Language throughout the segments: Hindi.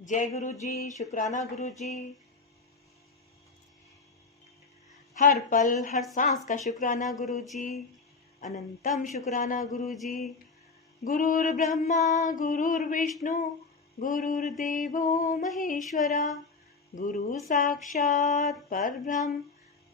जय गुरु जी, शुक्राना गुरु जी। हर पल हर सांस का शुक्राना गुरु जी, अनंतम शुक्राना गुरु जी। गुरुर् ब्रह्मा गुरुर्विष्णु गुरुर्देवो महेश्वरा, गुरु साक्षात परब्रह्म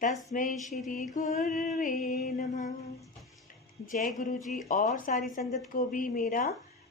तस्मै श्री गुरुवे नमः। जय गुरु जी और सारी संगत को भी मेरा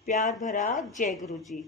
प्यार भरा जय गुरु जी।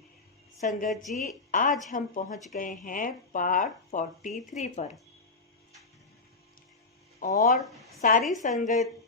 संगत जी, आज हम पहुंच गए हैं पार्ट 43 पर और सारी संगत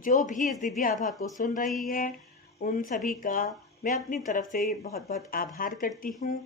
जो भी इस दिव्य आभा को सुन रही है उन सभी का मैं अपनी तरफ से बहुत बहुत आभार करती हूँ।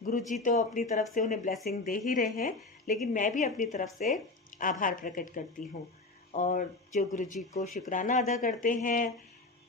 गुरु जी तो अपनी तरफ से उन्हें ब्लेसिंग दे ही रहे हैं, लेकिन मैं भी अपनी तरफ से आभार प्रकट करती हूँ। और जो गुरु जी को शुक्राना अदा करते हैं,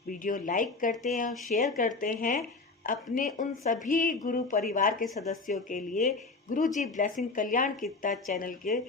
वीडियो लाइक करते हैं और शेयर करते हैं, अपने उन सभी गुरु परिवार के सदस्यों के लिए गुरु जी ब्लेसिंग कल्याण कीर्तन चैनल के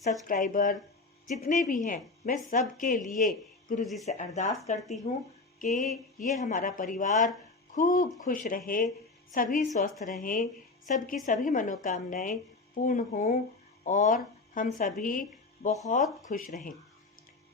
सब्सक्राइबर जितने भी हैं, मैं सबके लिए गुरु जी से अरदास करती हूँ कि ये हमारा परिवार खूब खुश रहे, सभी स्वस्थ रहें, सबकी सभी मनोकामनाएं पूर्ण हों और हम सभी बहुत खुश रहें।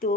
तो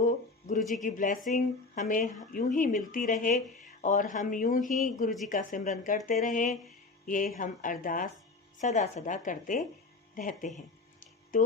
गुरु जी की ब्लेसिंग हमें यूं ही मिलती रहे और हम यूं ही गुरु जी का सिमरन करते रहें, ये हम अरदास सदा सदा करते रहते हैं। तो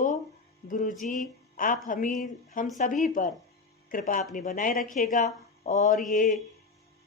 गुरु जी आप हम सभी पर कृपा अपनी बनाए रखिएगा और ये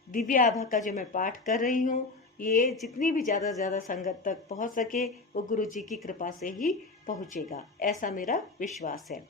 दिव्य आभा का जो मैं पाठ कर रही हूँ, ये जितनी भी ज़्यादा से ज़्यादा संगत तक पहुँच सके वो गुरु जी की कृपा से ही पहुँचेगा, ऐसा मेरा विश्वास है।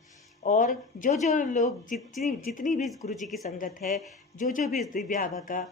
और जो लोग जितनी भी गुरु जी की संगत है, जो भी इस दिव्य आभा का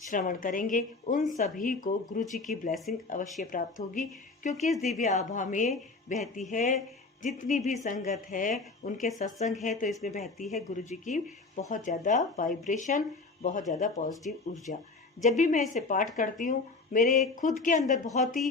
श्रवण करेंगे, उन सभी को गुरु जी की ब्लेसिंग अवश्य प्राप्त होगी, क्योंकि इस दिव्य आभा में बहती है, जितनी भी संगत है उनके सत्संग है तो इसमें बहती है गुरु जी की बहुत ज़्यादा वाइब्रेशन, बहुत ज़्यादा पॉजिटिव ऊर्जा। जब भी मैं इसे पाठ करती हूँ मेरे खुद के अंदर बहुत ही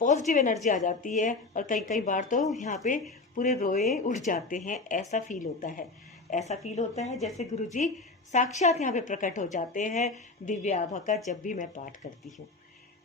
पॉजिटिव एनर्जी आ जाती है और कई बार तो यहाँ पे पूरे रोए उठ जाते हैं। ऐसा फील होता है जैसे गुरु जी साक्षात यहाँ पे प्रकट हो जाते हैं दिव्य आभा का जब भी मैं पाठ करती हूँ।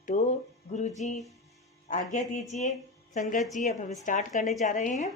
तो गुरु जी आज्ञा दीजिए। संगत जी, अब हम स्टार्ट करने जा रहे हैं।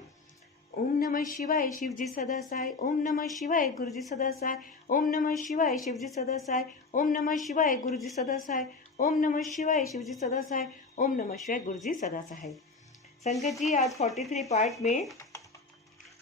ओम नमः शिवाय, शिव जी सदा साय। ओम नमः शिवाय, गुरु जी सदा साय। ओम नमः शिवाय, शिव जी सदा साय। ओम नमः शिवाय, गुरु जी सदा साय। ओम नमः शिवाय, शिव जी सदा साय। ओम नमः शिवाय, गुरु जी सदा सहाय। संगत जी, आज 43 पार्ट में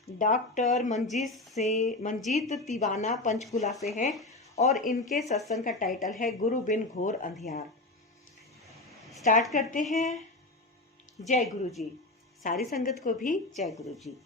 डॉक्टर मंजीत तिवाना पंचकुला से हैं और इनके सत्संग का टाइटल है गुरु बिन घोर अंधियार। स्टार्ट करते हैं। जय गुरु जी। सारी संगत को भी जय गुरु जी।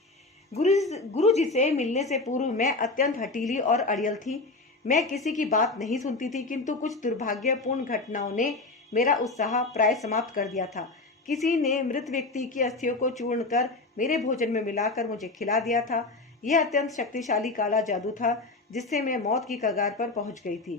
गुरु जी से मिलने से पूर्व मैं अत्यंत हठीली और अड़ियल थी। मैं किसी की बात नहीं सुनती थी, किंतु कुछ दुर्भाग्यपूर्ण घटनाओं ने मेरा उत्साह प्राय समाप्त कर दिया था। किसी ने मृत व्यक्ति की अस्थियों को चूर्ण कर मेरे भोजन में मिलाकर मुझे खिला दिया था। यह अत्यंत शक्तिशाली काला जादू था जिससे मैं मौत की कगार पर पहुंच गई थी।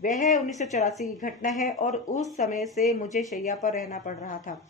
वह 1984 की घटना है और उस समय से मुझे शैया पर रहना पड़ रहा था।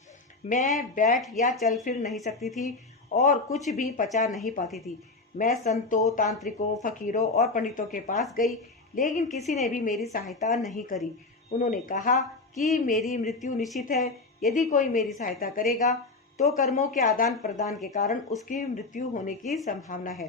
मैं बैठ या चल फिर नहीं सकती थी और कुछ भी पचा नहीं पाती थी। मैं संतों, तांत्रिकों, फकीरों और पंडितों के पास गई, लेकिन किसी ने भी मेरी सहायता नहीं करी। उन्होंने कहा कि मेरी मृत्यु निश्चित है। यदि कोई मेरी सहायता करेगा तो कर्मों के आदान प्रदान के कारण उसकी मृत्यु होने की संभावना है।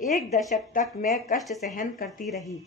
1 दशक तक मैं कष्ट सहन करती रही।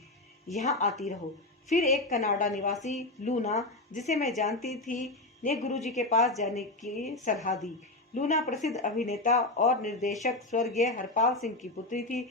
यहाँ आती रहो। फिर एक कनाडा निवासी लूना, जिसे मैं जानती थी, ने गुरुजी के पास जाने की सलाह दी। लूना प्रसिद्ध अभिनेता और निर्देशक स्वर्गीय हरपाल सिंह की पुत्री थी।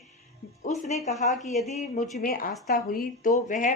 उसने कहा कि यदि मुझ में आस्था हुई तो वह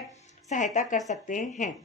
सहायता कर सकते हैं।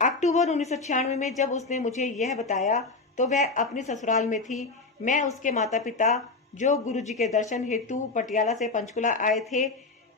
अक्टूबर 1996 में जब उसने मुझे यह बताया तो वह अपने ससुराल में थी। मैं उसके माता पिता, जो गुरुजी के दर्शन हेतु पटियाला से पंचकुला आए थे,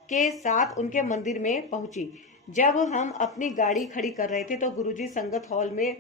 के साथ उनके मंदिर में पहुंची। जब हम अपनी गाड़ी खड़ी कर रहे थे तो गुरुजी संगत हॉल में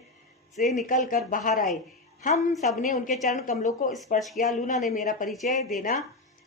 से निकलकर बाहर आए। हम सबने उनके चरण कमलों को स्पर्श किया। लूना ने मेरा परिचय देना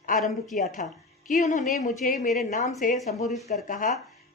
आरंभ किया था कि उन्होंने मुझे मेरे नाम से संबोधित कर कहा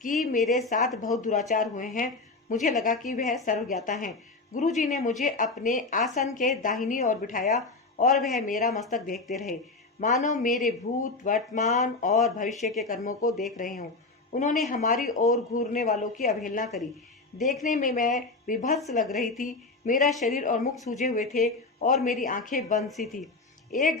कि मेरे साथ बहुत दुराचार हुए हैं। मुझे लगा कि वह सर्वज्ञाता हैं। गुरुजी ने मुझे अपने आसन के दाहिनी ओर बिठाया और वह मेरा मस्तक देखते रहे, मानो मेरे भूत, वर्तमान और भविष्य के कर्मों को देख रहे हों। उन्होंने हमारी ओर घूरने वालों की अवहेलना करी। देखने में मैं विभत्स लग रही थी। मेरा शरीर और मुख सूजे हुए थे और मेरी आंखें बंद सी थी। 1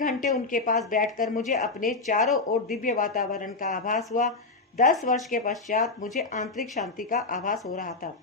घंटे उनके पास बैठकर मुझे अपने चारों ओर दिव्य वातावरण का आभास हुआ। 10 वर्ष के पश्चात मुझे आंतरिक शांति का आभास हो रहा था।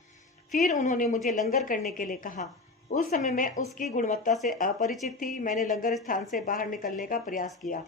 फिर उन्होंने मुझे लंगर करने के लिए कहा। उस समय मैं उसकी गुणवत्ता से अपरिचित थी। मैंने लंगर स्थान से बाहर निकलने का प्रयास किया।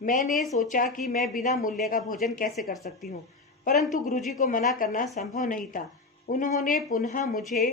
मैंने सोचा कि मैं बिना मूल्य का भोजन कैसे कर सकती हूँ, परंतु गुरुजी को मना करना संभव नहीं था। उन्होंने पुनः मुझे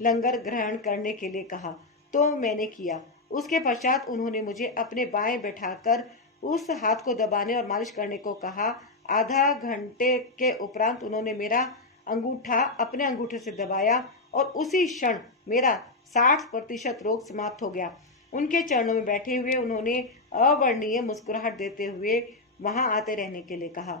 लंगर ग्रहण करने के लिए कहा, तो मैंने किया। उसके पश्चात उन्होंने मुझे अपने बाएं बैठाकर उस हाथ को दबाने और मालिश करने को कहा। आधा घंटे के उपरांत उन्होंने मेरा अंगूठा अपने अंगूठे से दबाया और उसी क्षण मेरा 60% रोग समाप्त हो गया। उनके चरणों में बैठे हुए उन्होंने अवर्णनीय मुस्कुराहट देते हुए वहां आते रहने के लिए कहा।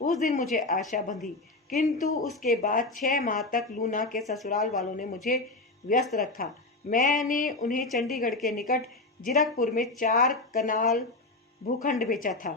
उस दिन मुझे आशा बंधी, किंतु उसके बाद 6 माह तक लूना के ससुराल वालों ने मुझे व्यस्त रखा। मैंने उन्हें चंडीगढ़ के निकट जीरकपुर में 4 कनाल भूखंड बेचा था।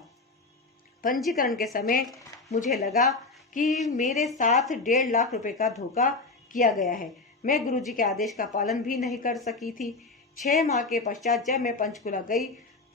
पंजीकरण के समय मुझे लगा कि मेरे साथ 1.5 लाख रुपए का धोखा किया गया है। मैं गुरुजी के आदेश का पालन भी नहीं कर सकी थी। 6 माह के पश्चात जब मैं पंचकुला गई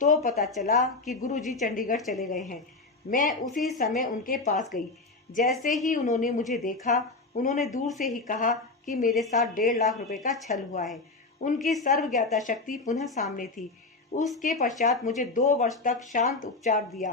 तो पता चला कि गुरुजी चंडीगढ़ चले गए हैं। मैं उसी समय उनके पास गई। जैसे ही उन्होंने मुझे देखा, उन्होंने दूर से ही कहा कि मेरे साथ 1.5 लाख रुपए का छल हुआ है। उनकी सर्वज्ञाता शक्ति पुनः सामने थी। उसके पश्चात मुझे 2 वर्ष तक शांत उपचार दिया।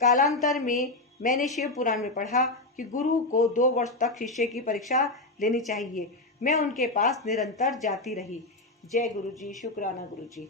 कालांतर में मैंने शिव पुराण में पढ़ा कि गुरु को 2 वर्ष तक शिष्य की परीक्षा लेनी चाहिए। मैं उनके पास निरंतर जाती रही। जय गुरु जी, शुक्राना गुरु जी।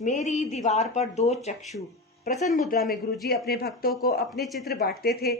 मेरी दीवार पर 2 चक्षु। प्रसन्न मुद्रा में गुरुजी अपने भक्तों को अपने चित्र बांटते थे,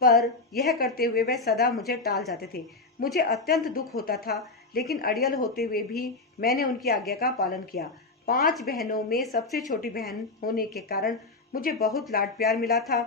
पर यह करते हुए वह सदा मुझे टाल जाते थे। मुझे अत्यंत दुख होता था, लेकिन अड़ियल होते हुए भी मैंने उनकी आज्ञा का पालन किया। 5 बहनों में सबसे छोटी बहन होने के कारण मुझे बहुत लाड प्यार मिला था।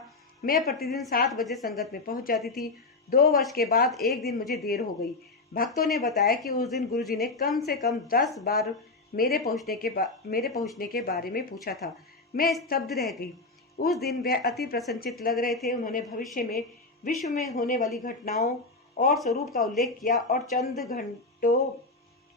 मैं प्रतिदिन 7 बजे संगत में पहुंच जाती थी। 2 वर्ष के बाद एक दिन मुझे देर हो गई। भक्तों ने बताया कि उस दिन गुरुजी ने कम से कम 10 बार मेरे पहुंचने के बारे में पूछा था। मैं स्तब्ध रह गई। उस दिन वह अति प्रसन्नचित लग रहे थे। उन्होंने भविष्य में विश्व में होने वाली घटनाओं और स्वरूप का उल्लेख किया और चंद घंटों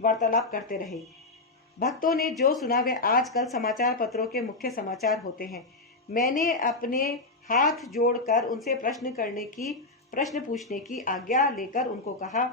वार्तालाप करते रहे। भक्तों ने जो सुना वह आजकल समाचार पत्रों के मुख्य समाचार होते हैं। मैंने अपने हाथ जोड़कर उनसे प्रश्न पूछने की आज्ञा लेकर उनको कहा,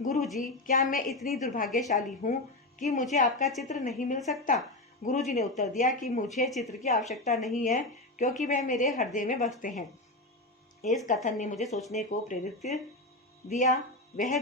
गुरुजी, क्या मैं इतनी दुर्भाग्यशाली हूँ कि मुझे आपका चित्र नहीं मिल सकता? गुरुजी ने उत्तर दिया कि मुझे चित्र की आवश्यकता नहीं है, क्योंकि वह मेरे हृदय में बसते हैं। इस कथन ने मुझे सोचने को प्रेरित दिया। वह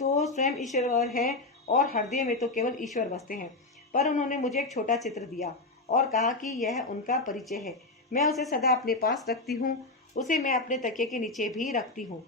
तो स्वयं ईश्वर है और हृदय में तो केवल ईश्वर बसते हैं। पर उन्होंने मुझे एक छोटा चित्र दिया और कहा कि यह उनका परिचय है। मैं उसे सदा अपने पास रखती हूँ। उसे मैं अपने तकिए के नीचे भी रखती हूँ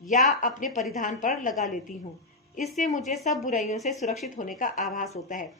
या अपने परिधान पर लगा लेती हूँ। इससे मुझे सब बुराइयों से सुरक्षित होने का आभास होता है।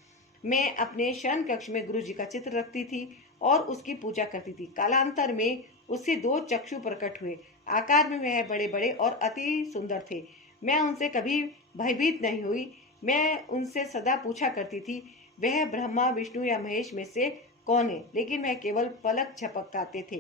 मैं अपने शयन कक्ष में गुरु जी का चित्र रखती थी और उसकी पूजा करती थी। कालांतर में उससे 2 चक्षु प्रकट हुए। आकार में वह बड़े बड़े और अति सुंदर थे। मैं उनसे कभी भयभीत नहीं हुई। मैं उनसे सदा पूछा करती थी, वह ब्रह्मा, विष्णु या महेश में से कौन है, लेकिन वह केवल पलक झपकाते थे।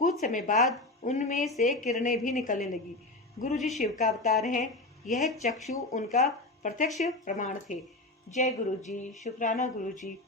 कुछ समय बाद उनमें से किरणें भी निकलने लगी। गुरु जी शिव का अवतार हैं। यह चक्षु उनका प्रत्यक्ष प्रमाण थे। जय गुरु जी, शुक्राना गुरु जी।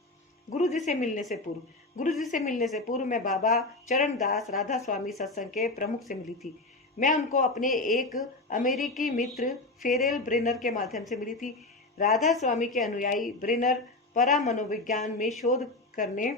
गुरु जी से मिलने से पूर्व मैं बाबा चरणदास राधा स्वामी सत्संग के प्रमुख से मिली थी। मैं उनको अपने एक अमेरिकी मित्र फेरेल ब्रेनर के माध्यम से मिली थी। राधा स्वामी के अनुयायी ब्रेनर परा मनोविज्ञान में शोध करने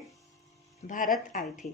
भारत आए थे।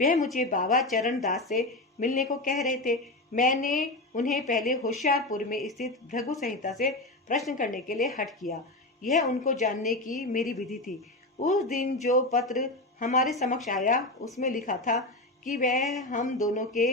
वह मुझे बाबा चरणदास से मिलने को कह रहे थे। मैंने उन्हें पहले होशियारपुर में स्थित भृगु संहिता से प्रश्न करने के लिए हठ किया। यह उनको जानने की मेरी विधि थी। उस दिन जो पत्र हमारे समक्ष आया उसमें लिखा था कि वह हम दोनों के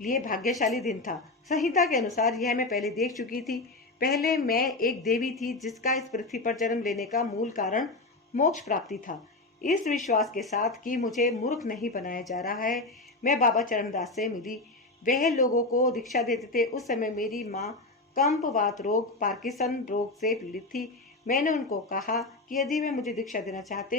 लिए भाग्यशाली दिन था। संहिता के अनुसार यह मैं पहले देख चुकी थी। पहले मैं एक देवी थी जिसका इस पृथ्वी पर जन्म लेने का मूल कारण मोक्ष प्राप्ति था। इस विश्वास के साथ कि मुझे मूर्ख नहीं बनाया जा रहा है, मैं बाबा चरणदास से मिली। वह लोगों को दीक्षा देते थे। उस समय मेरी माँ कंपवात रोग, पार्किंसन रोग से पीड़ित थी। मैंने उनको कहा कि यदि वे मुझे दीक्षा देना चाहते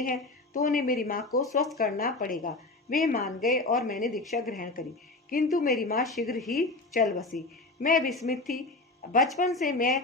हैं तो उन्हें मेरी माँ को स्वस्थ करना पड़ेगा। वे मान गए और मैंने दीक्षा ग्रहण करी, किंतु मेरी माँ शीघ्र ही चल बसी। मैं विस्मित थी। बचपन से मैं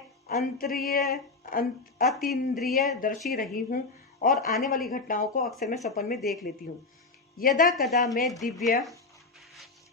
अतीन्द्रिय दर्शी रही हूँ और आने वाली घटनाओं को अक्सर मैं स्वप्न में देख लेती हूँ। यदा कदा मैं दिव्य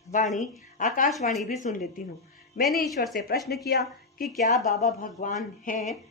वाणी आकाशवाणी भी सुन लेती हूँ। मैंने ईश्वर से प्रश्न किया कि क्या बाबा भगवान हैं।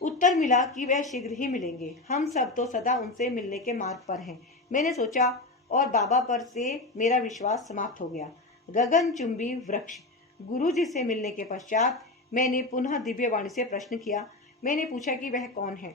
उत्तर मिला कि वह शीघ्र ही मिलेंगे। हम सब तो सदा उनसे मिलने के मार्ग पर हैं। मैंने सोचा और बाबा पर से मेरा विश्वास समाप्त हो गया। गगनचुंबी वृक्ष। गुरुजी से मिलने के पश्चात मैंने पुनः दिव्यवाणी से प्रश्न किया। मैंने पूछा कि वह कौन है।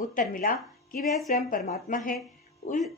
उत्तर मिला कि वह स्वयं परमात्मा है।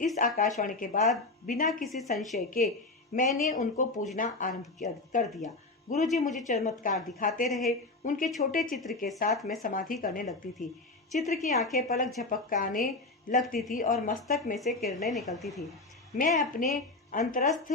इस आकाशवाणी के बाद बिना किसी संशय के मैंने उनको पूजना आरंभ कर दिया। गुरुजी मुझे चमत्कार दिखाते रहे। उनके छोटे चित्र के साथ मैं समाधि करने लगती थी। चित्र की आंखें पलक झपकाने लगती थी और मस्तक में से किरणें निकलती थी। मैं अपने अंतरस्थ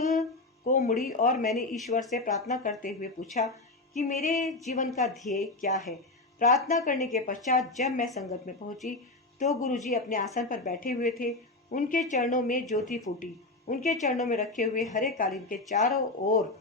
को मुड़ी और मैंने ईश्वर से प्रार्थना करते हुए पूछा कि मेरे जीवन का ध्येय क्या है। प्रार्थना करने के पश्चात जब मैं संगत में पहुंची तो गुरुजी अपने आसन पर बैठे हुए थे। उनके चरणों में ज्योति फूटी। उनके चरणों में रखे हुए हरे कालीन के चारों ओर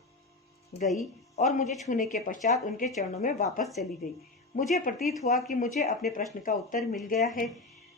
गई और मुझे छूने के पश्चात उनके चरणों में वापस चली गई। मुझे प्रतीत हुआ कि मुझे अपने प्रश्न का उत्तर मिल गया है।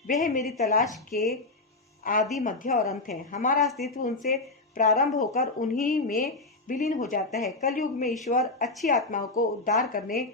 वह मेरी तलाश के आदि मध्य और अंत है। हमारा अस्तित्व उनसे प्रारंभ होकर उन्हीं में विलीन हो जाता है। कलयुग में ईश्वर अच्छी आत्माओं को उद्धार करने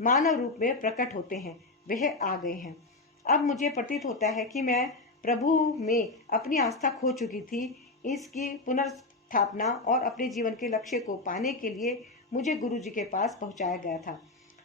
मानव रूप में प्रकट होते हैं। वह आ गए हैं। अब मुझे प्रतीत होता है कि मैं प्रभु में अपनी आस्था खो चुकी थी। इसकी पुनर्स्थापना और अपने जीवन के लक्ष्य को पाने के लिए मुझे गुरु जी के पास पहुंचाया गया था।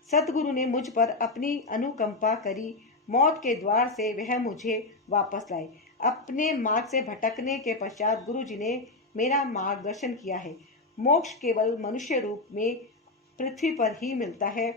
सतगुरु ने मुझ पर अपनी अनुकंपा करी। मौत के द्वार से वह मुझे वापस लाए। अपने मार्ग से भटकने के पश्चात गुरु जी ने मेरा मार्गदर्शन किया है। मोक्ष केवल मनुष्य रूप में पृथ्वी पर ही मिलता है।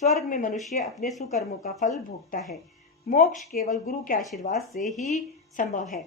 स्वर्ग में मनुष्य अपने सुकर्मों का फल भोगता है। मोक्ष केवल गुरु के आशीर्वाद से ही संभव है।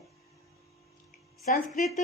संस्कृत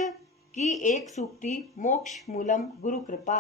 की एक सूक्ति मोक्ष मूलम गुरु कृपा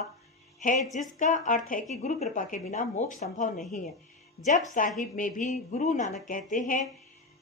है, जिसका अर्थ है कि गुरु कृपा के बिना मोक्ष संभव नहीं है। जब साहिब में भी गुरु नानक कहते हैं,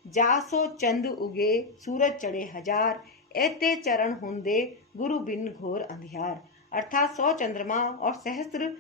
जासो चंद उगे सूरज चढ़े हजार, एते चरण हुंदे गुरु बिन घोर अंधियार। अर्थात 100 चंद्रमा और सहस्त्र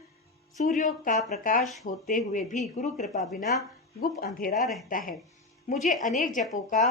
सूर्यों का प्रकाश होते हुए भी गुरु कृपा बिना गुप्त अंधेरा रहता है। मुझे अनेक जपों का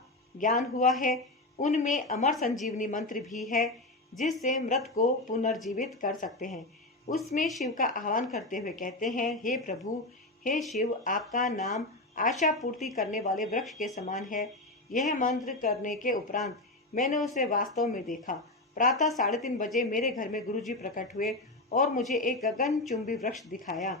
ज्ञान हुआ है। उनमें अमर संजीवनी मंत्र भी है, जिससे मृत को पुनर्जीवित कर सकते हैं। उसमें शिव का आह्वान करते हुए कहते हैं, हे प्रभु, हे शिव, आपका नाम आशा पूर्ति करने वाले वृक्ष के समान है। यह मंत्र करने के उपरांत मैंने उसे वास्तव में देखा। प्रातः 3:30 बजे मेरे घर में गुरुजी प्रकट हुए और मुझे एक गगन चुंबी वृक्ष दिखाया,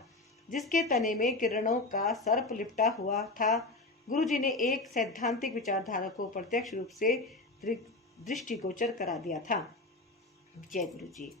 जिसके तने में किरणों का सर्प लिपटा हुआ था। गुरुजी ने एक सैद्धांतिक विचारधारा को प्रत्यक्ष रूप से दृष्टिगोचर करा दिया था। जय गुरु जी।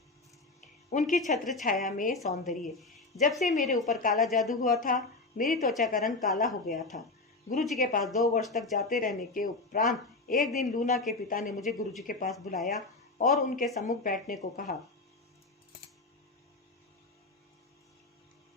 उनकी छत्र छाया में सौंदर्य। जब से मेरे ऊपर काला जादू हुआ था, मेरी त्वचा का रंग काला हो गया था। गुरुजी के पास 2 वर्ष तक जाते रहने के उपरांत एक दिन लूना के पिता ने मुझे गुरुजी के पास बुलाया और उनके सम्मुख बैठने को कहा।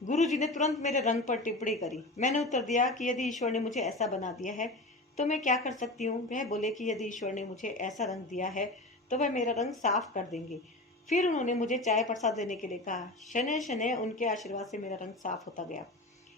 गुरुजी ने तुरंत मेरे रंग पर टिप्पणी करी। मैंने उत्तर दिया कि यदि ईश्वर ने मुझे ऐसा बना दिया है तो मैं क्या कर सकती हूँ। वह बोले कि यदि ईश्वर ने मुझे ऐसा रंग दिया है तो वह मेरा रंग साफ कर देंगे। फिर उन्होंने मुझे चाय प्रसाद देने के लिए कहा। शनै शनै उनके आशीर्वाद से मेरा रंग साफ होता गया।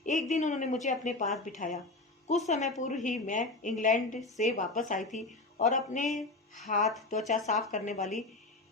एक दिन उन्होंने मुझे अपने पास बिठाया। कुछ समय पूर्व ही मैं इंग्लैंड से वापस आई थी और अपने हाथ त्वचा साफ करने वाली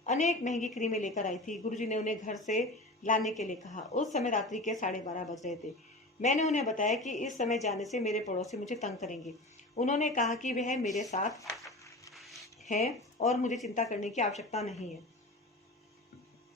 अनेक महंगी क्रीमें लेकर आई थी। गुरुजी ने उन्हें घर से लाने के लिए कहा। उस समय रात्रि के 12:30 बज रहे थे। मैंने उन्हें बताया कि इस समय जाने से मेरे पड़ोसी मुझे तंग करेंगे। उन्होंने कहा कि वह मेरे साथ है और मुझे चिंता करने की आवश्यकता नहीं है।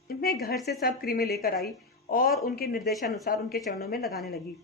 मैं घर से सब क्रीमें लेकर आई और उनके निर्देशानुसार उनके चरणों में लगाने लगी।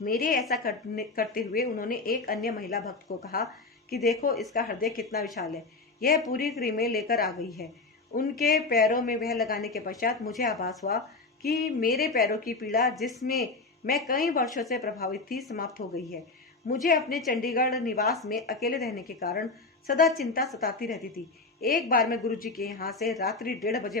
मेरे ऐसा करते हुए उन्होंने एक अन्य महिला भक्त को कहा कि देखो, इसका हृदय कितना विशाल है। यह पूरी क्रीमें लेकर आ गई है। उनके पैरों में वह लगाने के पश्चात मुझे आभास हुआ कि मेरे पैरों की पीड़ा, जिसमें मैं कई वर्षों से प्रभावित थी, समाप्त हो गई है। मुझे अपने चंडीगढ़ निवास में अकेले रहने के कारण सदा चिंता सताती रहती थी। एक बार मैं गुरुजी के यहाँ से रात्रि 1:30 बजे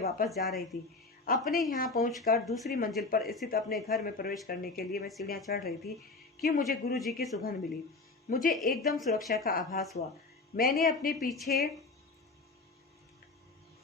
वापस जा रही थी। अपने यहाँ पहुंचकर दूसरी मंजिल पर स्थित अपने घर में प्रवेश करने के लिए मैं सीढ़ियां चढ़ रही थी कि मुझे गुरुजी की सुगंध मिली। मुझे एकदम सुरक्षा का आभास हुआ। मैंने अपने पीछे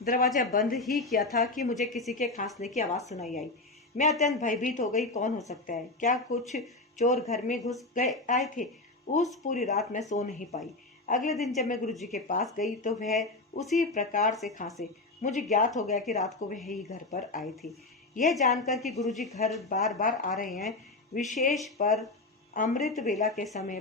दरवाजा बंद ही किया था कि मुझे किसी के खांसने की आवाज सुनाई आई। मैं अत्यंत भयभीत हो गई। कौन हो सकता है? क्या कुछ चोर घर में घुस गए आए थे? उस पूरी रात मैं सो नहीं पाई। अगले दिन जब मैं गुरुजी के पास गई तो वह उसी प्रकार से खांसे। मुझे ज्ञात हो गया कि रात को वह ही घर पर आए थे। यह जानकर कि गुरुजी घर बार बार आ रहे हैं, विशेष पर अमृत वेला के समय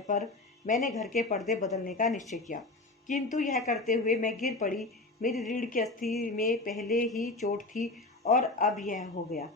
पर, मैंने घर के पर्दे बदलने का निश्चय किया। किंतु यह करते हुए मैं गिर पड़ी। मेरी रीढ़ की अस्थि में पहले ही चोट थी और अब यह हो गया।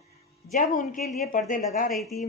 जब उनके लिए पर्दे लगा रही थी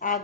आ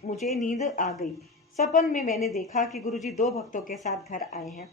मुझे नींद आ गई। सपन में मैंने देखा कि गुरुजी दो भक्तों के साथ घर आए हैं।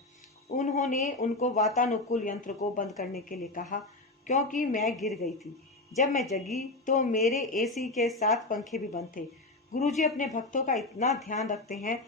उन्होंने उनको वातानुकूल यंत्र को बंद करने के लिए कहा, क्योंकि मैं गिर गई थी। जब मैं जगी तो मेरे एसी के 7 पंखे भी बंद थे। गुरुजी अपने भक्तों का इतना ध्यान रखते हैं।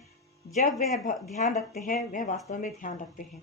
जब वह ध्यान रखते हैं, वह वास्तव में ध्यान रखते हैं।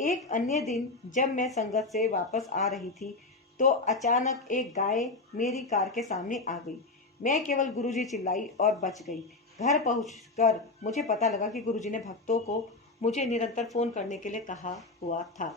एक अन्य दिन जब मैं संगत से वापस आ रही थी तो अचानक एक गाय मेरी कार के सामने आ गई। मैं केवल गुरुजी चिल्लाई और बच गई। घर पहुंचकर मुझे पता लगा कि गुरुजी ने भक्तों को मुझे निरंतर फोन करने के लिए कहा हुआ था।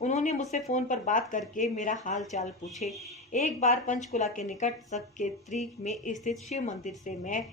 उन्होंने मुझसे फोन पर बात करके मेरा हाल चाल पूछे। एक बार पंचकुला के निकट सकेत्री में स्थित शिव मंदिर से मैं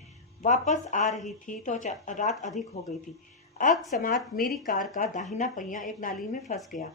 वापस आ रही थी तो रात अधिक हो गई थी। अकस्मात मेरी कार का दाहिना पहिया एक नाली में फंस गया।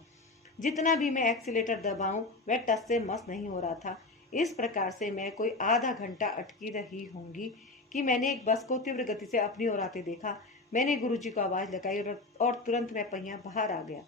जितना भी मैं एक्सीलेटर दबाऊं वह टस से मस नहीं हो रहा था। इस प्रकार से मैं कोई आधा घंटा अटकी रही होंगी कि मैंने एक बस को तीव्र गति से अपनी ओर आते देखा। मैंने गुरुजी को आवाज लगाई और तुरंत वह पहिया बाहर आ गया।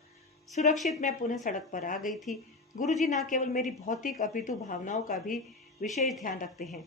सुरक्षित मैं पुनः सड़क पर आ गई थी। गुरुजी न केवल मेरी भौतिक अपितु भावनाओं का भी विशेष ध्यान रखते हैं।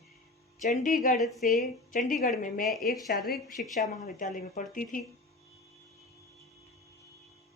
चंडीगढ़ में मैं एक शारीरिक शिक्षा महाविद्यालय में पढ़ती थी।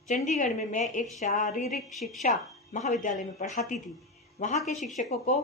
चंडीगढ़ में मैं एक शारीरिक शिक्षा महाविद्यालय में पढ़ाती थी। वहाँ के शिक्षकों को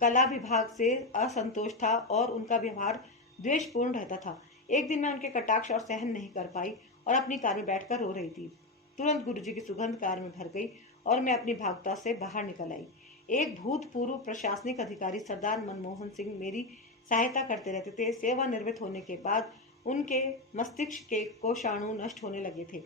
कला विभाग से असंतोष था और उनका व्यवहार द्वेषपूर्ण रहता था। एक दिन मैं उनके कटाक्ष और सहन नहीं कर पाई और अपनी कार में बैठकर रो रही थी। तुरंत गुरुजी की सुगंध कार में भर गई और मैं अपनी भागता से बाहर निकल आई। एक भूतपूर्व प्रशासनिक अधिकारी सरदार मनमोहन सिंह मेरी सहायता करते रहते थे। सेवानिवृत्त होने के बाद उनके मस्तिष्क के कोषाणु नष्ट होने लगे थे।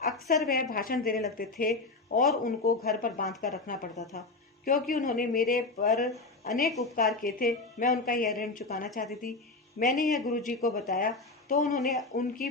अक्सर वह भाषण देने लगते थे और उनको घर पर बांध कर रखना पड़ता था। क्योंकि उन्होंने मेरे पर अनेक उपकार किए थे, मैं उनका यह ऋण चुकाना चाहती थी। मैंने यह गुरुजी को बताया तो उन्होंने उनकी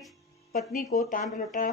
पत्नी को ताम्र लोटा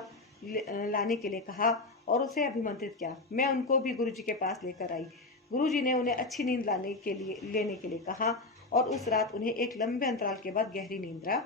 लाने के लिए कहा और उसे अभिमंत्रित किया। मैं उनको भी गुरुजी के पास लेकर आई। गुरुजी ने उन्हें अच्छी नींद लेने के लिए कहा और उस रात उन्हें एक लंबे अंतराल के बाद गहरी नींद्रा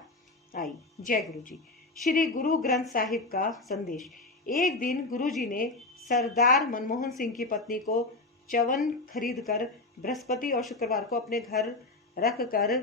आई। जय गुरु जी। श्री गुरु ग्रंथ साहिब का संदेश। एक दिन गुरुजी ने सरदार मनमोहन सिंह की पत्नी को चवन खरीद कर बृहस्पति और शुक्रवार को अपने घर रख कर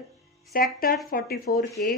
सेक्टर 44 के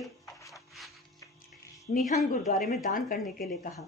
निहंग गुरुद्वारे में दान करने के लिए कहा।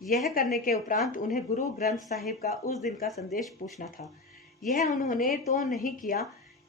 यह करने के उपरांत उन्हें गुरु ग्रंथ साहिब का उस दिन का संदेश पूछना था। यह उन्होंने तो नहीं किया,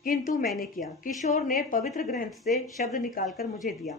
किंतु मैंने किया। किशोर ने पवित्र ग्रंथ से शब्द निकालकर मुझे दिया।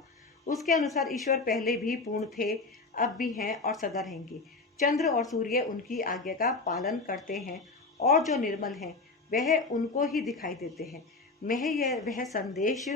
उसके अनुसार ईश्वर पहले भी पूर्ण थे, अब भी हैं और सदा रहेंगे। चंद्र और सूर्य उनकी आज्ञा का पालन करते हैं और जो निर्मल हैं वह उनको ही दिखाई देते हैं। मैं वह संदेश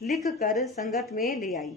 लिख कर संगत में ले आई,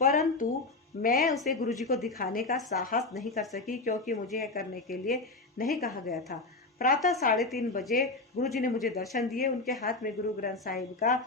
परंतु मैं उसे गुरुजी को दिखाने का साहस नहीं कर सकी, क्योंकि मुझे यह करने के लिए नहीं कहा गया था। प्रातः 3:30 बजे गुरुजी ने मुझे दर्शन दिए। उनके हाथ में गुरु ग्रंथ साहिब का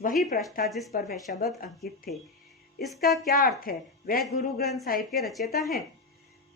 वही पृष्ठ था जिस पर वह शब्द अंकित थे। इसका क्या अर्थ है? वह गुरु ग्रंथ साहिब के रचयिता हैं।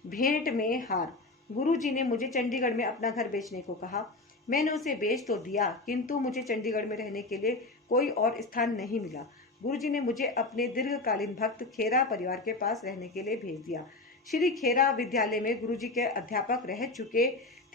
भेंट में हार। गुरुजी ने मुझे चंडीगढ़ में अपना घर बेचने को कहा। मैंने उसे बेच तो दिया, किंतु मुझे चंडीगढ़ में रहने के लिए कोई और स्थान नहीं मिला। गुरुजी ने मुझे अपने दीर्घकालीन भक्त खेरा परिवार के पास रहने के लिए भेज दिया। श्री खेरा विद्यालय में गुरुजी के अध्यापक रह चुके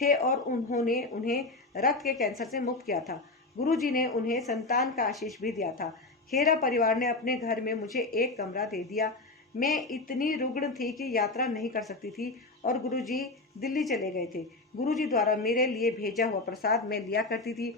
थे और उन्होंने उन्हें रक्त के कैंसर से मुक्त किया था। गुरुजी ने उन्हें संतान का आशीष भी दिया था। खेरा परिवार ने अपने घर में मुझे एक कमरा दे दिया। मैं इतनी रुग्ण थी कि यात्रा नहीं कर सकती थी और गुरुजी दिल्ली चले गए थे। गुरुजी द्वारा मेरे लिए भेजा हुआ प्रसाद मैं लिया करती थी।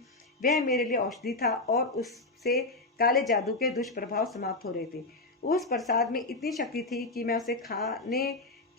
वह मेरे लिए औषधि था और उससे काले जादू के दुष्प्रभाव समाप्त हो रहे थे। उस प्रसाद में इतनी शक्ति थी कि मैं उसे खाने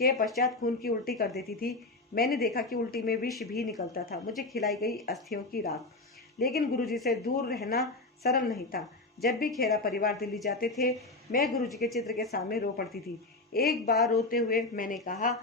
के पश्चात खून की उल्टी कर देती थी। मैंने देखा कि उल्टी में विष भी निकलता था। मुझे खिलाई गई अस्थियों की राख। लेकिन गुरुजी से दूर रहना सरल नहीं था। जब भी खेरा परिवार दिल्ली जाते थे, मैं गुरुजी के चित्र के सामने रो पड़ती थी। एक बार रोते हुए मैंने कहा,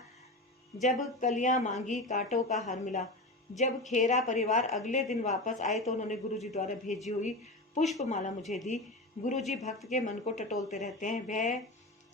जब कलियां मांगी कांटों का हार मिला। जब खेरा परिवार अगले दिन वापस आए तो उन्होंने गुरुजी द्वारा भेजी हुई पुष्पमाला मुझे दी। गुरुजी भक्त के मन को टटोलते रहते हैं, वह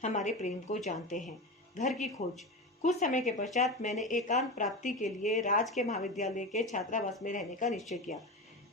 हमारे प्रेम को जानते हैं। घर की खोज। कुछ समय के पश्चात मैंने एकांत प्राप्ति के लिए राज के महाविद्यालय के छात्रावास में रहने का निश्चय किया।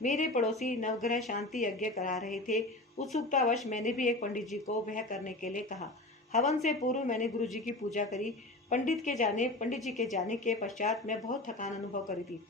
मेरे पड़ोसी नवग्रह शांति यज्ञ करा रहे थे। उत्सुकतावश मैंने भी एक पंडित जी को वह करने के लिए कहा। हवन से पूर्व मैंने गुरु जी की पूजा करी। पंडित जी के जाने के पश्चात मैं बहुत थकान अनुभव करी थी।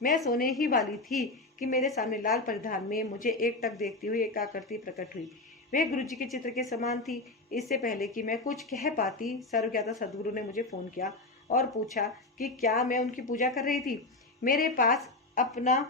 मैं सोने ही वाली थी कि मेरे सामने लाल परिधान में मुझे एक टक देखती हुई एक आकृति प्रकट हुई। वह गुरु जी के चित्र के समान थी। इससे पहले कि मैं कुछ कह पाती, सर्वज्ञाता सदगुरु ने मुझे फोन किया और पूछा कि क्या मैं उनकी पूजा कर रही थी। मेरे पास अपना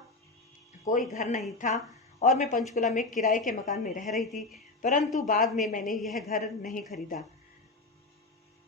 कोई घर नहीं था और मैं पंचकुला में किराए के मकान में रह रही थी, परंतु बाद में मैंने यह घर नहीं खरीदा।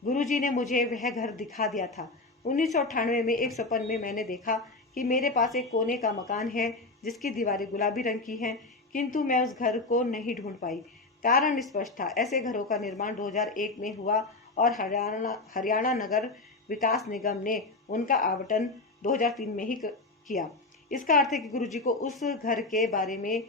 गुरुजी ने मुझे वह घर दिखा दिया था। 1998 में एक सपन में मैंने देखा कि मेरे पास एक कोने का मकान है जिसकी दीवारें गुलाबी रंग की हैं, किंतु मैं उस घर को नहीं ढूंढ पाई। कारण स्पष्ट था, ऐसे घरों का निर्माण 2001 में हुआ और हरियाणा नगर विकास निगम ने उनका आवंटन 2003 में ही किया। इसका अर्थ है कि गुरुजी को उस घर के बारे में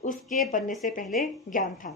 उसके बनने से पहले ज्ञान था।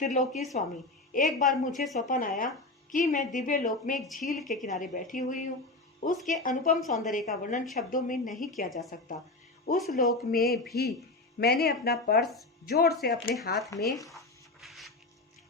त्रिलोकी स्वामी। एक बार मुझे स्वप्न आया कि मैं दिव्य लोक में एक झील के किनारे बैठी हुई हूँ। उसके अनुपम सौंदर्य का वर्णन शब्दों में नहीं किया जा सकता। उस लोक में भी मैंने अपना पर्स जोर से अपने हाथ में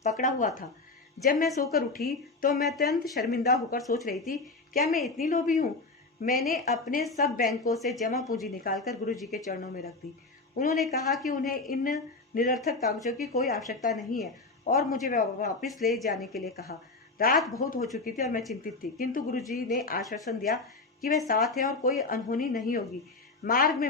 पकड़ा हुआ था। जब मैं सोकर उठी तो मैं अत्यंत शर्मिंदा होकर सोच रही थी, क्या मैं इतनी लोभी हूँ। मैंने अपने सब बैंकों से जमा पूंजी निकालकर गुरुजी के चरणों में रख दी। उन्होंने कहा कि उन्हें इन निरर्थक कागजों की कोई आवश्यकता नहीं है और मुझे वापस ले जाने के लिए कहा। रात बहुत हो चुकी थी और मैं चिंतित थी, किंतु गुरुजी ने आश्वासन दिया कि वह साथ है और कोई अनहोनी नहीं होगी। मार्ग में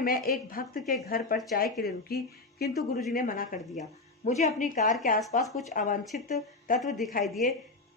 मैं एक भक्त के घर पर चाय के लिए रुकी, किंतु गुरुजी ने मना कर दिया। मुझे अपनी कार के आसपास कुछ अवांछित तत्व दिखाई दिए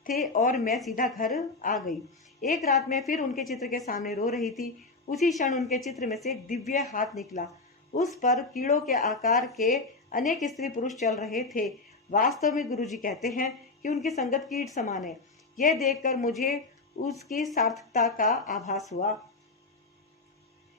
थे और मैं सीधा घर आ गई। एक रात में फिर उनके चित्र के सामने रो रही थी। उसी क्षण उनके चित्र में से एक दिव्य हाथ निकला। उस पर कीड़ों के आकार के अनेक स्त्री पुरुष चल रहे थे। वास्तव में गुरुजी कहते हैं कि उनकी संगत कीट समान है। यह देखकर मुझे उसकी सार्थकता का आभास हुआ।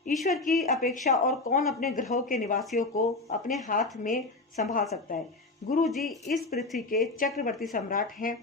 ईश्वर की अपेक्षा और कौन अपने ग्रहों के निवासियों को अपने हाथ में संभाल सकता है। गुरुजी इस पृथ्वी के चक्रवर्ती सम्राट हैं।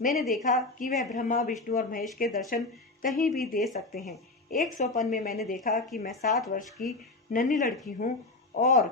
मैंने देखा कि वह ब्रह्मा, विष्णु और महेश के दर्शन कहीं भी दे सकते हैं। एक स्वप्न में मैंने देखा कि मैं 7 वर्ष की नन्ही लड़की हूँ और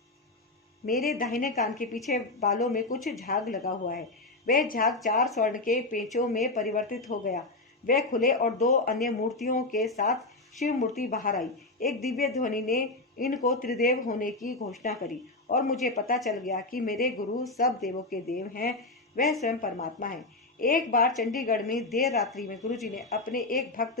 मेरे दाहिने कान के पीछे बालों में कुछ झाग लगा हुआ है। वह झाग 4 स्वर्ण के पेचों में परिवर्तित हो गया। वह खुले और 2 अन्य मूर्तियों के साथ शिव मूर्ति बाहर आई। एक दिव्य ध्वनि ने इनको त्रिदेव होने की घोषणा करी और मुझे पता चल गया कि मेरे गुरु सब देवों के देव हैं, वह स्वयं परमात्मा है। एक बार चंडीगढ़ में देर रात्रि में गुरुजी ने अपने एक भक्त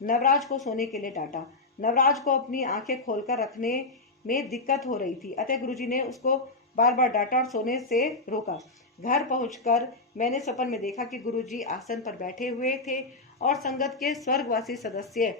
नवराज को सोने के लिए डांटा। नवराज को अपनी आंखें खोलकर रखने में दिक्कत हो रही थी, अतः गुरुजी ने उसको बार बार डांटा और सोने से रोका। घर पहुंचकर मैंने सपन में देखा कि गुरुजी आसन पर बैठे हुए थे और संगत के स्वर्गवासी सदस्य,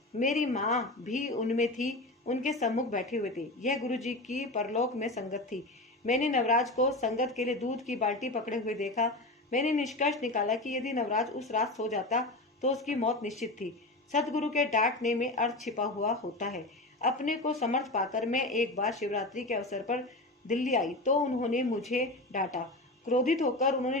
मेरी माँ भी उनमें थी, उनके सम्मुख बैठे हुए थे। यह गुरुजी की परलोक में संगत थी। मैंने नवराज को संगत के लिए दूध की बाल्टी पकड़े हुए देखा। मैंने निष्कर्ष निकाला कि यदि नवराज उस रात सो जाता तो उसकी मौत निश्चित थी। सतगुरु के डांटने में अर्थ छिपा हुआ होता है। अपने को समर्थ पाकर मैं एक बार शिवरात्रि के अवसर पर दिल्ली आई तो उन्होंने मुझे डांटा। क्रोधित होकर उन्होंने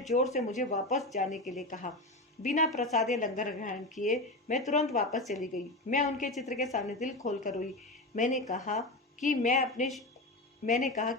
जोर से मुझे वापस जाने के लिए कहा। बिना प्रसाद या लंगर ग्रहण किए मैं तुरंत वापस चली गई। मैं उनके चित्र के सामने दिल खोलकर रोई। मैंने कहा कि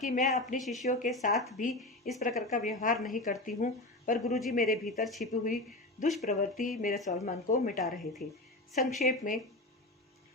मैं अपने शिष्यों के साथ भी इस प्रकार का व्यवहार नहीं करती हूँ, पर गुरुजी मेरे भीतर छिपी हुई दुष्प्रवृत्ति मेरे स्वाभिमान को मिटा रहे थे। संक्षेप में,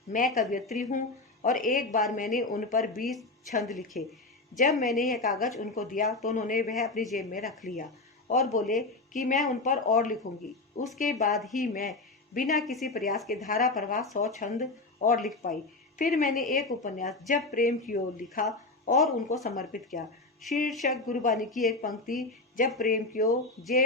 मैं कवयित्री हूँ और एक बार मैंने उन पर 20 छंद लिखे। जब मैंने यह कागज उनको दिया तो उन्होंने वह अपनी जेब में रख लिया और बोले कि मैं उन पर और लिखूंगी। उसके बाद ही मैं बिना किसी प्रयास के धारा प्रवाह 100 छंद और लिख पाई। फिर मैंने एक उपन्यास जब प्रेम की ओर लिखा और उनको समर्पित किया। शीर्षक गुरुबानी की एक पंक्ति जब प्रेम की ओर जे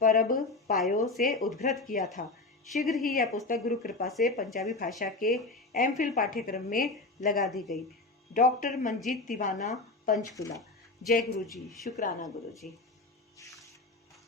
परब पायो से उद्धृत किया था। शीघ्र ही यह पुस्तक गुरु कृपा से पंजाबी भाषा के एमफिल पाठ्यक्रम में लगा दी गई। डॉक्टर मंजीत तिवाना, पंचकुला। जय गुरु जी, शुक्राना गुरु जी।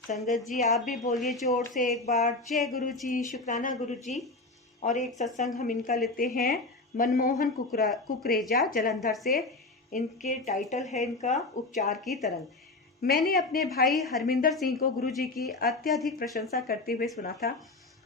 संगत जी आप भी बोलिए जोर से एक बार, जय गुरु जी, शुक्राना गुरु जी। और एक सत्संग हम इनका लेते हैं। मनमोहन कुकरेजा, जलंधर से। इनके टाइटल है इनका उपचार की तरंग। मैंने अपने भाई हरमिंदर सिंह को गुरुजी की अत्यधिक प्रशंसा करते हुए सुना था।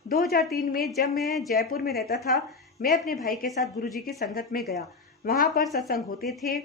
2003 में जब मैं जयपुर में रहता था, मैं अपने भाई के साथ गुरुजी की संगत में गया। वहां पर सत्संग होते थे,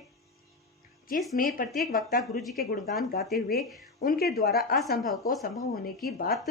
जिसमें प्रत्येक वक्ता गुरुजी के गुणगान गाते हुए उनके द्वारा असंभव को संभव होने की बात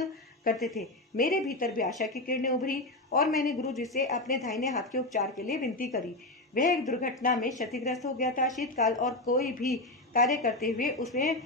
करते थे। मेरे भीतर भी आशा की किरणें उभरी और मैंने गुरुजी से अपने दाहिने हाथ के उपचार के लिए विनती करी। वह एक दुर्घटना में क्षतिग्रस्त हो गया था। शीतकाल और कोई भी कार्य करते हुए उसमें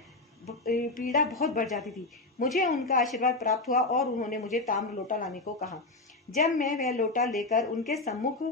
पीड़ा बहुत बढ़ जाती थी। मुझे उनका आशीर्वाद प्राप्त हुआ और उन्होंने मुझे ताम्र लोटा लाने को कहा। जब मैं वह लोटा लेकर उनके सम्मुख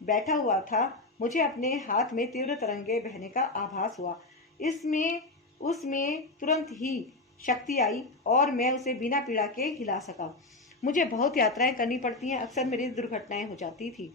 बैठा हुआ था, मुझे अपने हाथ में तीव्र तरंगे बहने का आभास हुआ। इसमें उसमें तुरंत ही शक्ति आई और मैं उसे बिना पीड़ा के हिला सका। मुझे बहुत यात्राएं करनी पड़ती हैं, अक्सर मेरी दुर्घटनाएं हो जाती थी,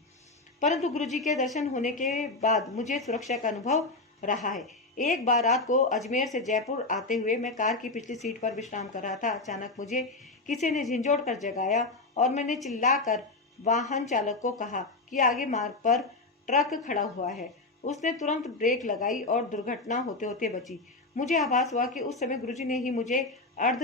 परंतु गुरुजी के दर्शन होने के बाद मुझे सुरक्षा का अनुभव रहा है। एक बार रात को अजमेर से जयपुर आते हुए मैं कार की पिछली सीट पर विश्राम कर रहा था। अचानक मुझे किसी ने झिंझोड़ कर जगाया और मैंने चिल्लाकर वाहन चालक को कहा कि आगे मार्ग पर ट्रक खड़ा हुआ है। उसने तुरंत ब्रेक लगाई और दुर्घटना होते होते बची। मुझे आभास हुआ कि उस समय गुरुजी ने ही मुझे अर्ध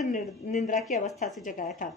निद्रा की अवस्था से जगाया था।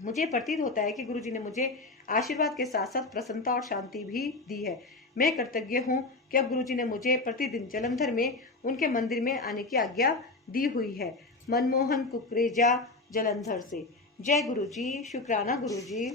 मुझे प्रतीत होता है कि गुरुजी ने मुझे आशीर्वाद के साथ साथ प्रसन्नता और शांति भी दी है। मैं कृतज्ञ हूँ कि अब गुरुजी ने मुझे प्रतिदिन जलंधर में उनके मंदिर में आने की आज्ञा दी हुई है। मनमोहन कुकरेजा, जलंधर से। जय गुरुजी, शुक्राना गुरुजी।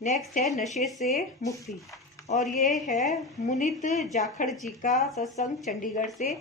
नेक्स्ट है नशे से मुक्ति, और ये है मुनित जाखड़ जी का सत्संग, चंडीगढ़ से।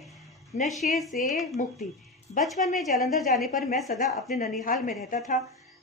नशे से मुक्ति। बचपन में जलंधर जाने पर मैं सदा अपने ननिहाल में रहता था।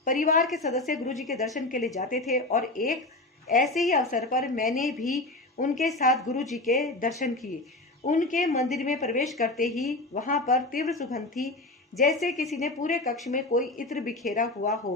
परिवार के सदस्य गुरुजी के दर्शन के लिए जाते थे और एक ऐसे ही अवसर पर मैंने भी उनके साथ गुरुजी के दर्शन किए। उनके मंदिर में प्रवेश करते ही वहां पर तीव्र सुगंध थी, जैसे किसी ने पूरे कक्ष में कोई इत्र बिखेरा हुआ हो।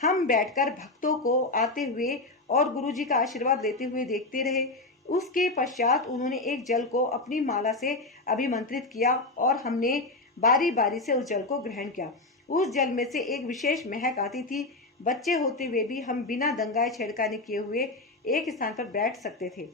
हम बैठकर भक्तों को आते हुए और गुरुजी का आशीर्वाद लेते हुए देखते रहे। उसके पश्चात उन्होंने एक जल को अपनी माला से अभिमंत्रित किया और हमने बारी बारी से उस जल को ग्रहण किया। उस जल में से एक विशेष महक आती थी। बच्चे होते हुए भी हम बिना दंगाए छेड़खानी किए हुए एक स्थान पर बैठ सकते थे।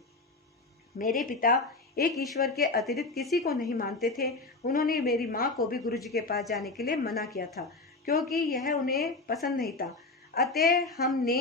मेरे पिता एक ईश्वर के अतिरिक्त किसी को नहीं मानते थे। उन्होंने मेरी माँ को भी गुरुजी के पास जाने के लिए मना किया था, क्योंकि यह उन्हें पसंद नहीं था। अतः हमने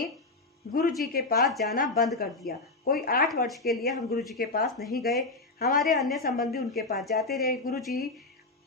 गुरुजी के पास जाना बंद कर दिया। कोई 8 वर्ष के लिए हम गुरुजी के पास नहीं गए। हमारे अन्य संबंधी उनके पास जाते रहे। गुरुजी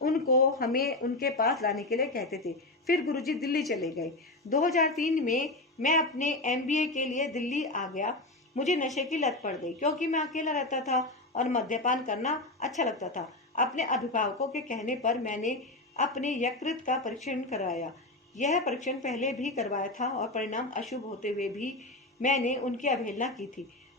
उनको हमें उनके पास लाने के लिए कहते थे। फिर गुरुजी दिल्ली चले गए। 2003 में मैं अपने MBA के लिए दिल्ली आ गया। मुझे नशे की लत पड़ गई, क्योंकि मैं अकेला रहता था और मद्यपान करना अच्छा लगता था। अपने अभिभावकों के कहने पर मैंने अपने यकृत का परीक्षण करवाया। यह परीक्षण पहले भी करवाया था और परिणाम अशुभ होते हुए भी मैंने उनकी अवहेलना की थी।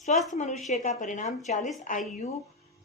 स्वस्थ मनुष्य का परिणाम 40 IU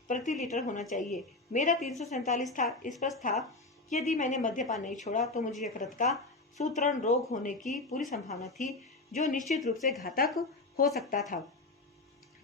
प्रति लीटर होना चाहिए। मेरा 347 था। स्पष्ट था कि यदि मैंने मद्यपान नहीं छोड़ा तो मुझे यकृत का सूत्रण रोग होने की पूरी संभावना थी, जो निश्चित रूप से घातक हो सकता था।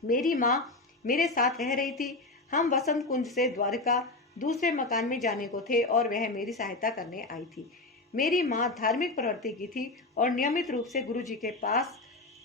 मेरी माँ मेरे साथ रह रही थी। हम वसंत कुंज से द्वारका दूसरे मकान में जाने को थे और वह मेरी सहायता करने आई थी। मेरी माँ धार्मिक प्रवृत्ति की थी और नियमित रूप से गुरुजी के पास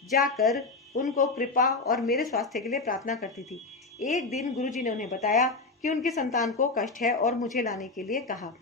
जाकर उनको कृपा और मेरे स्वास्थ्य के लिए प्रार्थना करती थी। एक दिन गुरुजी ने उन्हें बताया कि उनकी संतान को कष्ट है और मुझे लाने के लिए कहा।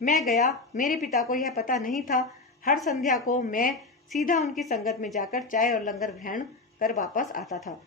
मैं गया। मेरे पिता को यह पता नहीं था। हर संध्या को मैं सीधा उनकी संगत में जाकर चाय और लंगर ग्रहण कर वापस आता था।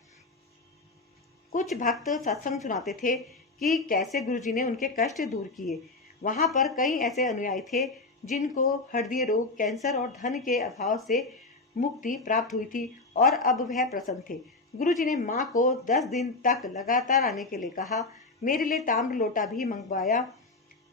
कुछ भक्त सत्संग सुनाते थे कि कैसे गुरुजी ने उनके कष्ट दूर किए। वहां पर कई ऐसे अनुयायी थे जिनको हृदय रोग, कैंसर और धन के अभाव से मुक्ति प्राप्त हुई थी और अब वह प्रसन्न थे। गुरुजी ने माँ को 10 दिन तक लगातार आने के लिए कहा। मेरे लिए ताम्र लोटा भी मंगवाया,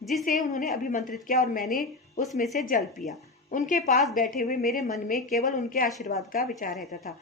जिसे उन्होंने अभिमंत्रित किया और मैंने उसमें से जल पिया। उनके पास बैठे हुए मेरे मन में केवल उनके आशीर्वाद का विचार रहता था।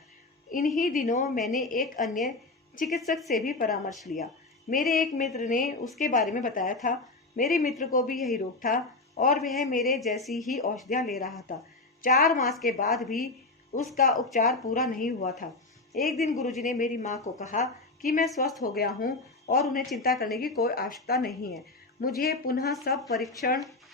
इन्हीं दिनों मैंने एक अन्य चिकित्सक से भी परामर्श लिया। मेरे एक मित्र ने उसके बारे में बताया था। मेरे मित्र को भी यही रोग था और वह मेरे जैसी ही औषधियां ले रहा था। 4 मास के बाद भी उसका उपचार पूरा नहीं हुआ था। एक दिन गुरुजी ने मेरी माँ को कहा कि मैं स्वस्थ हो गया हूँ और उन्हें चिंता करने की कोई आवश्यकता नहीं है। मुझे पुनः सब परीक्षण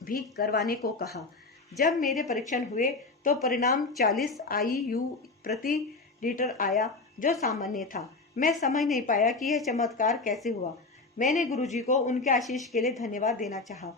भी करवाने को कहा। जब मेरे परीक्षण हुए तो परिणाम 40 IU प्रति लीटर आया। जो सामान्य था। मैं समझ नहीं पाया कि यह चमत्कार कैसे हुआ। मैंने गुरुजी को उनके आशीष के लिए धन्यवाद देना चाहा,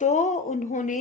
तो उन्होंने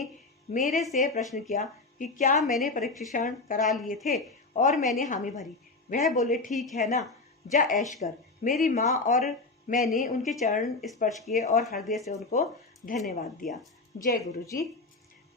मेरे से प्रश्न किया कि क्या मैंने परीक्षण करा लिए थे, और मैंने हामी भरी। वह बोले, ठीक है ना, जा ऐश कर। मेरी माँ और मैंने उनके चरण स्पर्श किए और हृदय से उनको धन्यवाद दिया। जय गुरु जी।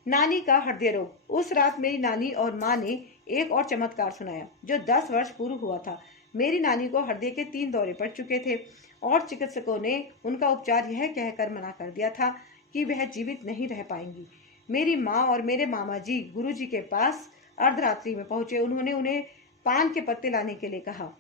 नानी का हृदय रोग। उस रात मेरी नानी और माँ ने एक और चमत्कार सुनाया जो 10 वर्ष पूर्व हुआ था। मेरी नानी को हृदय के 3 दौरे पड़ चुके थे और चिकित्सकों ने उनका उपचार यह कहकर मना कर दिया था कि वह जीवित नहीं रह पाएंगी। मेरी माँ और मेरे मामा जी गुरु जी के पास अर्धरात्रि में पहुंचे। उन्होंने उन्हें पान के पत्ते लाने के लिए कहा,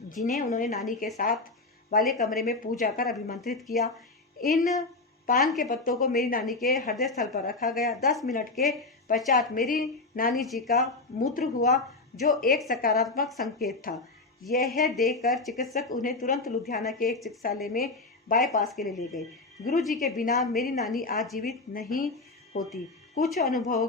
जिन्हें उन्होंने नानी के साथ वाले कमरे में पूजा कर अभिमंत्रित किया। इन पान के पत्तों को मेरी नानी के हृदय स्थल पर रखा गया। 10 मिनट के पश्चात मेरी नानी जी का मूत्र हुआ, जो एक सकारात्मक संकेत था। यह देखकर चिकित्सक उन्हें तुरंत लुधियाना के एक चिकित्सालय में बाईपास के लिए ले गए। गुरु जी के बिना मेरी नानी आज जीवित नहीं होती। कुछ अनुभवों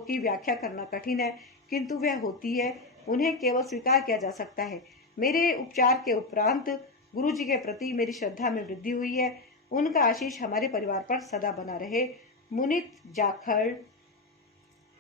की व्याख्या करना कठिन है, किंतु वह होती है, उन्हें केवल स्वीकार किया जा सकता है। मेरे उपचार के उपरांत गुरु जी के प्रति मेरी श्रद्धा में वृद्धि हुई है। उनका आशीष हमारे परिवार पर सदा बना रहे। मुनित जाखड़,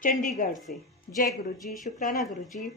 चंडीगढ़ से। जय गुरु जी। शुक्राना गुरु जी।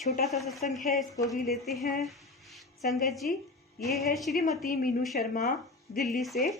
छोटा सा सत्संग है, इसको भी लेते हैं संगत जी। ये है श्रीमती मीनू शर्मा, दिल्ली से,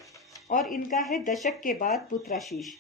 और इनका है दशक के बाद पुत्र आशीष।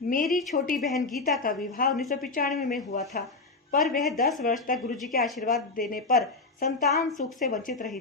मेरी छोटी बहन गीता का विवाह 1995 में हुआ था, पर वह 10 वर्ष तक गुरुजी के आशीर्वाद देने पर संतान सुख से वंचित रही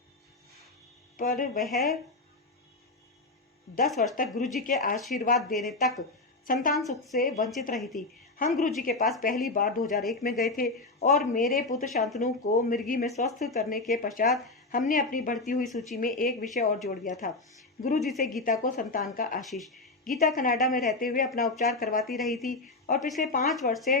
थी। हम गुरुजी के पास पहली बार 2001 में गए थे और मेरे पुत्र शांतनु को मिर्गी में स्वस्थ करने के पश्चात हमने अपनी बढ़ती हुई सूची में एक विषय और जोड़ दिया था, गुरुजी से गीता को संतान का आशीष। गीता कनाडा में रहते हुए अपना उपचार करवाती रही थी और पिछले 5 वर्ष से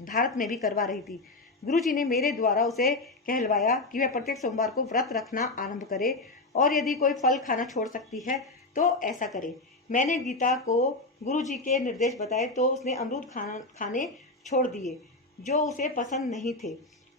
भारत में भी करवा रही थी। गुरुजी ने मेरे द्वारा उसे कहलवाया कि वह प्रत्येक सोमवार को व्रत रखना आरंभ करे और यदि कोई फल खाना छोड़ सकती है तो ऐसा करे। मैंने गीता को गुरुजी के निर्देश बताए तो उसने अमरूद खाने छोड़ दिए, जो उसे पसंद नहीं थे।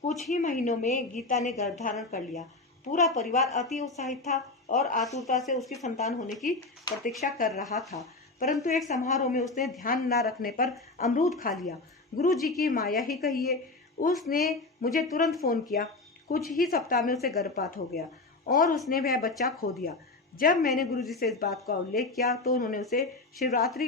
कुछ ही महीनों में गीता ने गर्भ धारण कर लिया। पूरा परिवार अति उत्साहित था और आतुरता से उसकी संतान होने की प्रतीक्षा कर रहा था, परंतु एक समारोह में उसने ध्यान न रखने पर अमरूद खा लिया। गुरुजी की माया ही कहिए, उसने मुझे तुरंत फोन किया। कुछ ही सप्ताह में उसे गर्भपात हो गया और उसने वह बच्चा खो दिया। जब मैंने गुरुजी से इस बात का उल्लेख किया तो उन्होंने उसे शिवरात्रि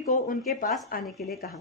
को उनके पास आने के लिए कहा।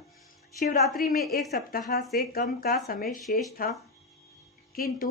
शिवरात्रि में 1 सप्ताह से कम का समय शेष था, किंतु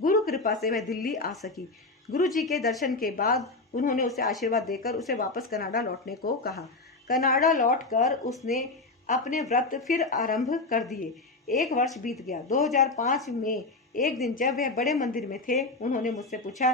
गुरु कृपा से वह दिल्ली आ सकी। गुरुजी के दर्शन के बाद उन्होंने उसे आशीर्वाद देकर उसे वापस कनाडा लौटने को कहा। कनाडा लौटकर उसने अपने व्रत फिर आरंभ कर दिए। 1 वर्ष बीत गया। 2005 में एक दिन जब वह बड़े मंदिर में थे, उन्होंने मुझसे पूछा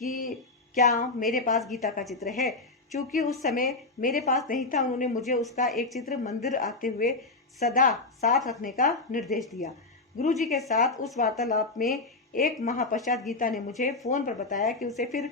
कि क्या मेरे पास गीता का चित्र है। चूंकि उस समय मेरे पास नहीं था, उन्होंने मुझे उसका एक चित्र मंदिर आते हुए सदा साथ रखने का निर्देश दिया। गुरुजी के साथ उस वार्तालाप में 1 माह पश्चात गीता ने मुझे फोन पर बताया कि उसे फिर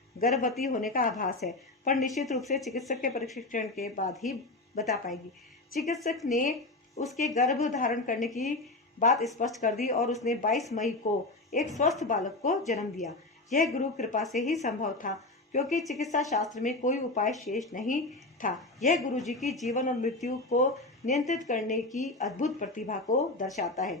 गर्भवती होने का आभास है, पर निश्चित रूप से चिकित्सक के परीक्षण के बाद ही बता पाएगी। चिकित्सक ने उसके गर्भ धारण करने की बात स्पष्ट कर दी और उसने 22 मई को एक स्वस्थ बालक को जन्म दिया। यह गुरु कृपा से ही संभव था, क्योंकि चिकित्सा शास्त्र में कोई उपाय शेष नहीं था। यह गुरुजी की जीवन और मृत्यु को नियंत्रित करने की अद्भुत प्रतिभा को दर्शाता है।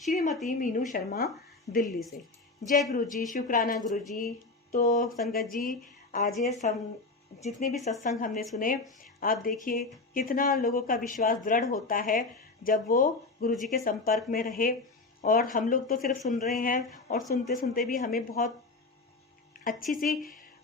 श्रीमती मीनू शर्मा, दिल्ली से। जय गुरुजी। शुक्राना गुरुजी। तो संगत जी, आज ये जितने भी सत्संग हमने सुने, आप देखिए कितना लोगों का विश्वास दृढ़ होता है जब वो गुरुजी के संपर्क में रहे। और हम लोग तो सिर्फ सुन रहे हैं, और सुनते सुनते भी हमें बहुत अच्छी सी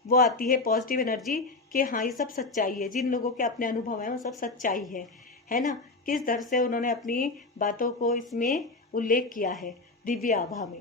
वो आती है पॉजिटिव एनर्जी कि हाँ, ये सब सच्चाई है। जिन लोगों के अपने अनुभव हैं वो सब सच्चाई है ना। किस तरह से उन्होंने अपनी बातों को इसमें उल्लेख किया है दिव्य आभा में।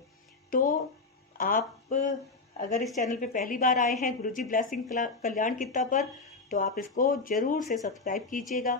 तो आप अगर इस चैनल पे पहली बार आए हैं गुरुजी ब्लेसिंग कल्याण कित्ता पर, तो आप इसको जरूर से सब्सक्राइब कीजिएगा,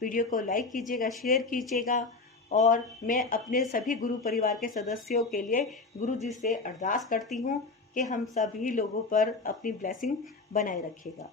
वीडियो को लाइक कीजिएगा, शेयर कीजिएगा। और मैं अपने सभी गुरु परिवार के सदस्यों के लिए गुरुजी से अरदास करती हूँ कि हम सभी लोगों पर अपनी ब्लेसिंग बनाए रखिएगा।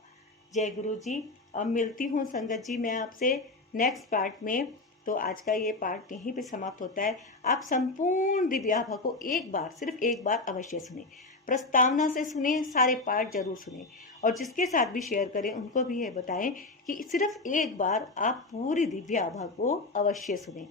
जय गुरु जी। अब मिलती हूँ संगत जी मैं आपसे नेक्स्ट पार्ट में तो आज का ये पार्ट यहीं पे समाप्त होता है। आप संपूर्ण दिव्य आभा को एक बार, सिर्फ एक बार अवश्य सुने, प्रस्तावना से सुने, सारे पार्ट जरूर सुने, और जिसके साथ भी शेयर करें उनको भी ये बताएं कि सिर्फ एक बार आप पूरी दिव्य आभा को अवश्य सुने।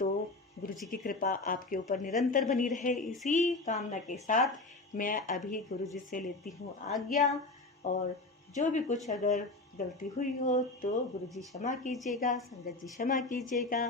तो गुरु जी की कृपा आपके ऊपर निरंतर बनी रहे, इसी कामना के साथ मैं अभी गुरु जी से लेती हूँ आज्ञा। और जो भी कुछ अगर गलती हुई हो तो गुरु जी क्षमा कीजिएगा, संगत जी क्षमा कीजिएगा।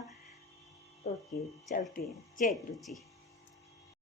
ओके, चलते हैं। जय गुरु जी।